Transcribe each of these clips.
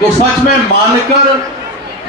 तो सच में मानकर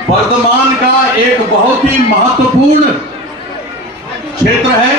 वर्धमान का एक बहुत ही महत्वपूर्ण क्षेत्र है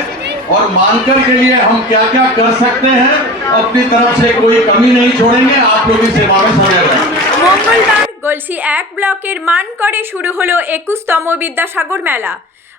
और मानकर के लिए हम क्या क्या कर सकते हैं अपनी तरफ से कोई कमी नहीं छोड़ेंगे। आप लोग की सेवा में सदैव रहेंगे। मंगलवार गलसी 1 ब्लकेर मानकरे शुरू हलो 21तम विद्यासागर मेला।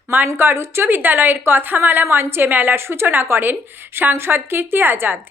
मानकर उच्च विद्यालयेर कथामाला मंचे मेलार सूचना करें सांसद कीर्ति आजाद।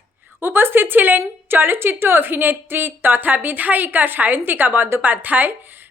उपस्थित छिलेन चलच्चित्र अभिनेत्री तथा विधायिका सायन्तिका बंदोपाध्याय,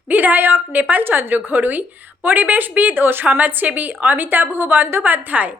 विधायक नेपाल चंद्र घड़ुई, परिवेशविद और समाजसेवी अमिताभ बंदोपाध्याय।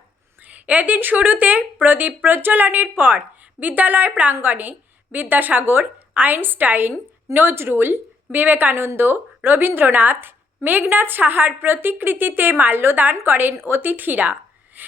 एदिन शुरूते प्रदीप प्रज्वलनेर पर विद्यालय प्रांगणे विद्यासागर, आइनस्टाइन, नजरुल, विवेकानंद, रवीन्द्रनाथ, मेघनाथ साहार प्रतिकृतिते माल्यदान करें अतिथिरा।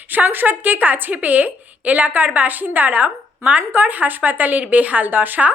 सांसदके काछे पेये एलाकार बासिन्दारा मानकर हासपातालेर बेहाल दशा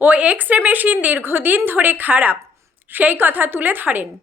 और एक्स रे मेशिन दीर्घदिन धरे खाराप सेई कथा तुले धरें।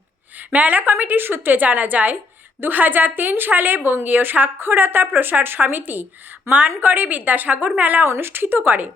मेला कमिटिर सूत्रे जाना जाए 2003 साले बंगीय साक्षरता प्रसार समिति मानकरे विद्यासागर मेला अनुष्ठित करे।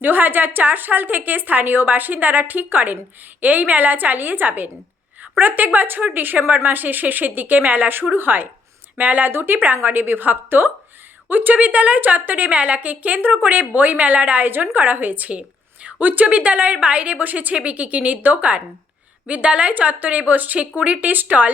2004 साल থেকে স্থানীয় বাসিন্দারা ঠিক করেন এই মেলা চালিয়ে যাবেন। প্রত্যেক বছর ডিসেম্বর মাসের শেষের দিকে মেলা শুরু হয়। মেলা দুটি প্রাঙ্গণে বিভক্ত। উচ্চ বিদ্যালয় চত্বরে মেলাকে কেন্দ্র করে বই মেলার আয়োজন করা হয়েছে। উচ্চ বিদ্যালয়ের বাইরে বসেছে বিকিকিনির দোকান। বিদ্যালয় চত্বরে বসছে 20টি স্টল,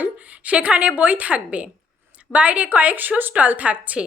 সেখানে বই থাকবে। বাইরে কয়েকশো স্টল থাকছে।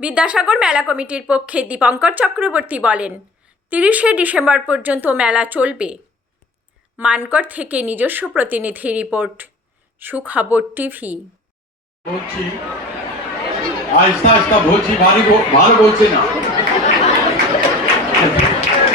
বিদ্যাসাগর মেলা কমিটির পক্ষে দীপঙ্কর চক্রবর্তী বলেন 30শে ডিসেম্বর পর্যন্ত মেলা চলবে। মানকর থেকে নিজস্ব প্রতিনিধি রিপোর্ট, সুখবর টিভি। আস্তে আস্তে বলছি, ভালো বলছি না।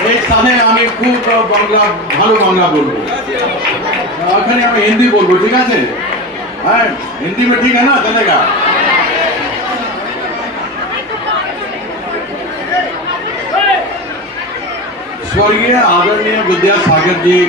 এই স্থানে আমি খুব ভালো বাংলা বলবো, ওখানে আমি হিন্দি বলবো, ঠিক আছে? হ্যাঁ, हिंदी में ठीक है ना, चलेगा? स्वर्गीय आदरणीय विद्यासागर जी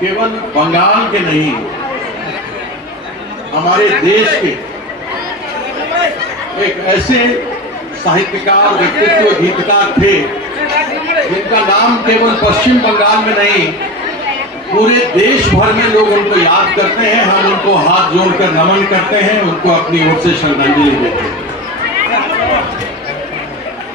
केवल बंगाल के नहीं, हमारे देश के एक ऐसे साहित्यकार, व्यक्तित्व, गीतकार थे जिनका नाम केवल पश्चिम बंगाल में नहीं पूरे देश भर में लोग उनको याद करते हैं। हम उनको हाथ जोड़कर नमन करते हैं, उनको अपनी ओर से श्रद्धांजलि देते हैं।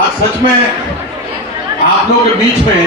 आज सच में आप लोगों के बीच में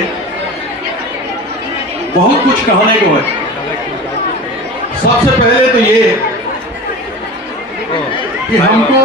बहुत कुछ कहने को है। सबसे पहले तो ये कि हमको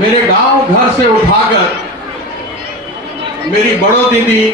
मेरे गांव घर से उठाकर मेरी बड़ो दीदी,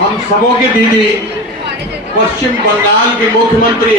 हम सबों की दीदी, पश्चिम बंगाल की मुख्यमंत्री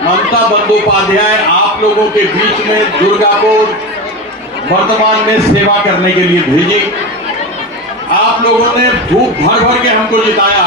ममता बंदोपाध्याय आप लोगों के बीच में दुर्गापुर वर्धमान में सेवा करने के लिए भेजी। आप लोगों ने भूख भर भर के हमको जिताया,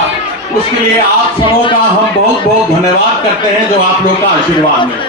उसके लिए आप सबों का हम बहुत बहुत धन्यवाद करते हैं, जो आप लोग का आशीर्वाद है।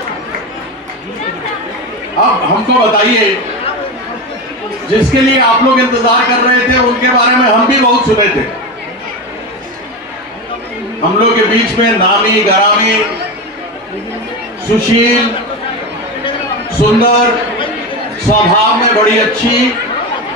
अब हमको बताइए, जिसके लिए आप लोग इंतजार कर रहे थे उनके बारे में हम भी बहुत सुने थे। हम लोग के बीच में नामी गरामी, सुशील, सुंदर, स्वभाव में बड़ी अच्छी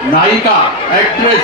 नायिका, एक्ट्रेस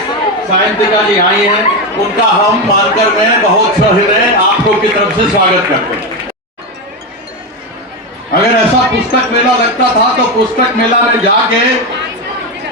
सायंतिका जी आई हैं। उनका हम मानकर में बहुत सराहनीय आप लोग की तरफ से स्वागत करते हैं। अगर ऐसा पुस्तक मेला लगता था तो पुस्तक मेला में जाके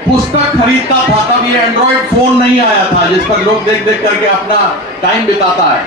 पुस्तक खरीदता था, तब ये एंड्रॉइड फोन नहीं आया था जिस पर लोग देख देख करके अपना टाइम बिताता है।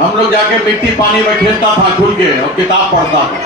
हम लोग जाके मिट्टी पानी में खेलता था खुल के और किताब पढ़ता था।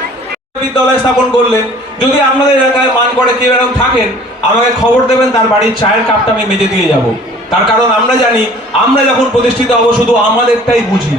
বিদ্যালয় স্থাপন করলেন। যদি আপনাদের এলাকায় মানকরে কেউ এরকম থাকেন আমাকে খবর দেবেন, তার বাড়ির চায়ের কাপটা আমি মেজে দিয়ে যাব। তার কারণ আমরা জানি, আমরা যখন প্রতিষ্ঠিত হব শুধু আমাদেরটাই বুঝি,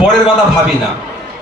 পরের কথা ভাবি না।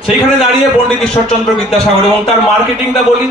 সেইখানে দাঁড়িয়ে পণ্ডিত ঈশ্বরচন্দ্র বিদ্যাসাগর এবং তার মার্কেটিংটা বলি।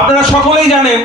আপনারা সকলেই জানেন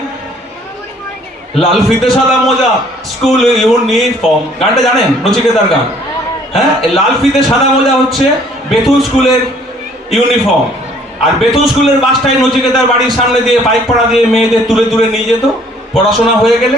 লাল ফিতে সাদা মোজা স্কুল ইউনিফর্ম গানটা জানেন, নচিকেতার গান। হ্যাঁ, লাল ফিতে সাদা মোজা হচ্ছে বেতুল স্কুলের ইউনিফর্ম। আর বেতুল স্কুলের বাসটাই নচিকেতার বাড়ির সামনে দিয়ে পাইপ পড়া দিয়ে মেয়েদের তুলে তুলে নিয়ে যেত। পড়াশোনা হয়ে গেলে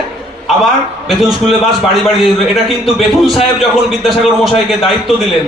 আবার বেতুল স্কুলের বাস বাড়ি বাড়ি দিয়ে যেত। এটা কিন্তু বেতুল সাহেব যখন বিদ্যাসাগর মশাইকে দায়িত্ব দিলেন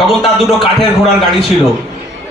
তখন তার দুটো কাঠের ঘোড়ার গাড়ি ছিল,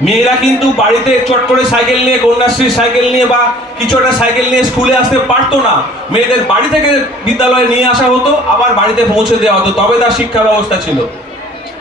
মেয়েরা কিন্তু বাড়িতে চট করে সাইকেল নিয়ে, কন্যাশ্রীর সাইকেল নিয়ে বা কিছু একটা সাইকেল নিয়ে স্কুলে আসতে পারতো না। মেয়েদের বাড়ি থেকে বিদ্যালয়ে নিয়ে আসা হতো, আবার বাড়িতে পৌঁছে দেওয়া হতো, তবে তার শিক্ষা ব্যবস্থা ছিল।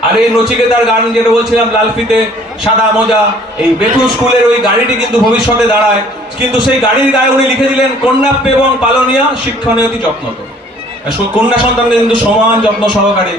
আর এই নচিকেতার গান যেটা বলছিলাম, লালফিতে সাদা মোজা, এই বেতুল স্কুলের ওই গাড়িটি কিন্তু ভবিষ্যতে দাঁড়ায়। কিন্তু সেই গাড়ির গায়ে উনি লিখে দিলেন, কন্যাপ্য এবং পালনীয়া শিক্ষণীয়তি যত্নত। কন্যা সন্তানকে কিন্তু সমান যত্ন সহকারে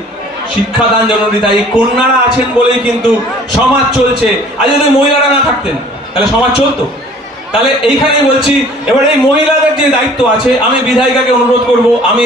শিক্ষাদান জরুরি। তাই এই কন্যারা আছেন বলেই কিন্তু সমাজ চলছে। আর যদি মহিলারা না থাকতেন তাহলে সমাজ চলতো? তাহলে এইখানেই বলছি, এবার এই মহিলাদের যে দায়িত্ব আছে, আমি বিধায়িকাকে অনুরোধ করব, আমি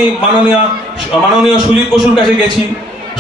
মাননীয় সুজিত বসুর কাছে গেছি,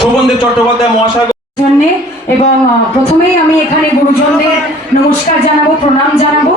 শোভনদেব চট্টোপাধ্যায় মহাশয় জন্যে, এবং প্রথমেই আমি এখানে গুরুজনদের নমস্কার জানাবো, প্রণাম জানাবো।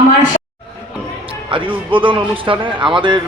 আমার আজকে উদ্বোধন অনুষ্ঠানে আমাদের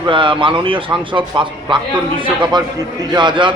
মাননীয় সাংসদ প্রাক্তন বিশ্বকাপার কীর্তিজা আজাদ,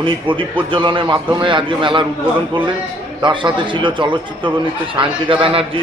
উনি প্রদীপ প্রজ্বলনের মাধ্যমে আজকে মেলার উদ্বোধন করলেন। তার সাথে ছিল চলচ্চিত্র অভিনেত্রী সায়ন্তিকা ব্যানার্জি,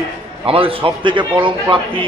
আমাদের সব থেকে পরম প্রাপ্তি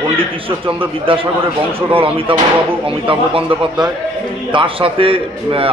পণ্ডিত ঈশ্বরচন্দ্র বিদ্যাসাগরের বংশধর অমিতাভ বন্দ্যোপাধ্যায়। তার সাথে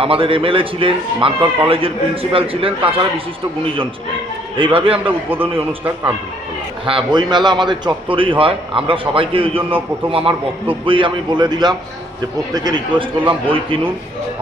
আমাদের এমএলএ ছিলেন, মানকড় কলেজের প্রিন্সিপাল ছিলেন, তাছাড়া বিশিষ্ট গুণীজন ছিলেন। এইভাবে আমরা উদ্বোধনী অনুষ্ঠান কমপ্লিট করলাম। হ্যাঁ, বইমেলা আমাদের চত্বরেই হয়। আমরা সবাইকে ওই জন্য প্রথম আমার বক্তব্যেই আমি বলে দিলাম যে প্রত্যেকে রিকোয়েস্ট করলাম বই কিনুন।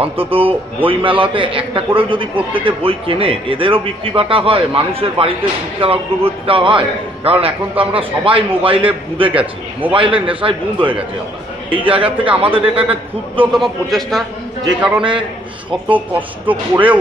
অন্তত বইমেলাতে একটা করেও যদি প্রত্যেকে বই কেনে, এদেরও বিক্রি বাটা হয়, মানুষের বাড়িতে শিক্ষার অগ্রগতিটা হয়। কারণ এখন তো আমরা সবাই মোবাইলে বুঁদে গেছি, মোবাইলের নেশায় বুঁদ হয়ে গেছে আমরা। এই জায়গা থেকে আমাদের এটা একটা ক্ষুদ্রতম প্রচেষ্টা, যে কারণে শত কষ্ট করেও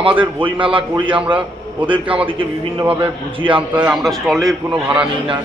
আমাদের বইমেলা করি আমরা। ওদেরকে আমাদেরকে বিভিন্নভাবে বুঝিয়ে আনতে হয়। আমরা স্টলের কোনো ভাড়া নিই না,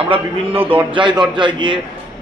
আমরা বিভিন্ন দরজায় দরজায় গিয়ে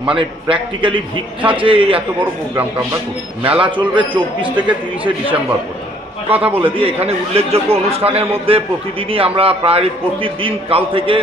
মানে প্র্যাকটিক্যালি ভিক্ষা চেয়ে এই এত বড় প্রোগ্রামটা আমরা করি। মেলা চলবে 24 থেকে 30শে ডিসেম্বর পর্যন্ত। কথা বলে দিই, এখানে উল্লেখযোগ্য অনুষ্ঠানের মধ্যে প্রতিদিনই আমরা প্রায় প্রতিদিন কাল থেকে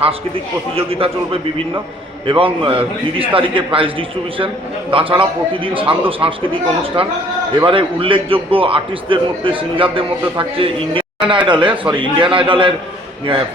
সাংস্কৃতিক প্রতিযোগিতা চলবে বিভিন্ন, এবং 30 তারিখে প্রাইজ ডিস্ট্রিবিউশন। তাছাড়া প্রতিদিন সান্ধ্য সাংস্কৃতিক অনুষ্ঠান। এবারে উল্লেখযোগ্য আর্টিস্টদের মধ্যে, সিঙ্গারদের মধ্যে থাকছে ইন্ডিয়ান আইডলের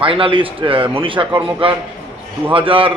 ফাইনালিস্ট মনীষা কর্মকার, 2000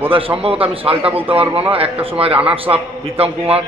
বোধহয়, সম্ভবত আমি সালটা বলতে পারবো না, একটা সময় রানার্স আপ প্রীতম কুমার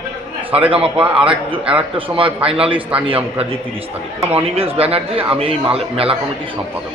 সারেগামাপা, আর একটা সময় ফাইনালিস্ট তানিয়া মুখার্জি 30 তারিখ। অনিমেষ ব্যানার্জি, আমি এই মেলা কমিটির সম্পাদক।